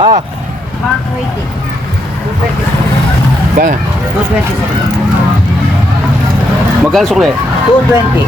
Ah, Mga 20. 220. kaya. 220 sir. Magkano sukli? 220.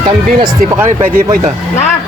Tambinas, tipo kanin, pwede po ito. Na?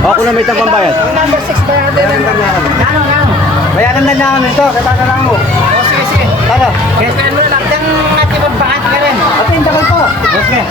Ako na may itang pambayad. Number 6 bayaran din. Nano? Bayaran na lang nito, kataka lang mo. O sige. Tara. Kaya mo na lang. Diyan natin magbakat ka rin. Ate, yung dakal po. Okay.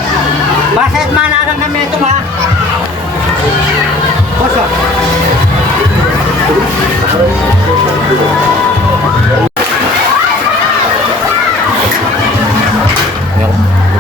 Basta at manarang kami ito ha. Bosa.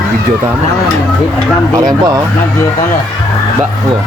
Video tama. Ayan pa, oh. Nandiyo ka na. Ba, oh.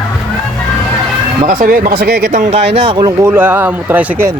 Makasagay kitang kain na, kulong-kulo, tricycle.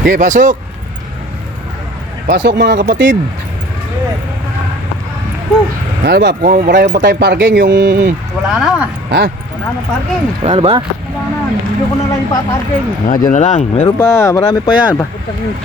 Okay, pasok. Pasok mga kapatid. Ano ba? Kung marami pa tayong parking, yung... Wala na. Ha? Wala na parking. Wala na ba? Wala na. Hindi ko na lang ipaparking. Dyan na lang. Meron pa. Marami pa yan.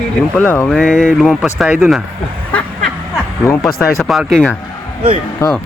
Yun pala. May lumampas tayo dun ha. Lumampas tayo sa parking ha. Uy, Oh.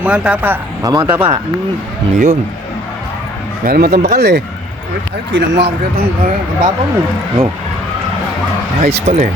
mga tapa. Mamang tapa. Yun. Meron naman itong bakal eh. Ay, kinangwa ko dito ang babaw mo. Oh. Ayos pala eh.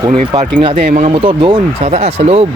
Puno yung parking natin. Yung mga motor doon. Sa taas. Sa loob.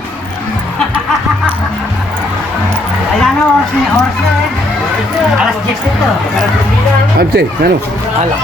Ayan na, oras na eh. Alas 10 ito. Ante, ano? Alak.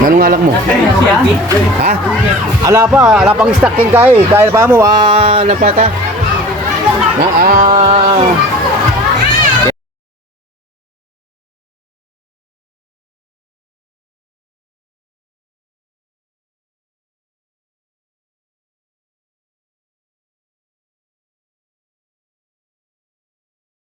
Anong alak mo? Ha? Ala pa. Ala pang stocking ka eh. Kaya pa mo. Napata.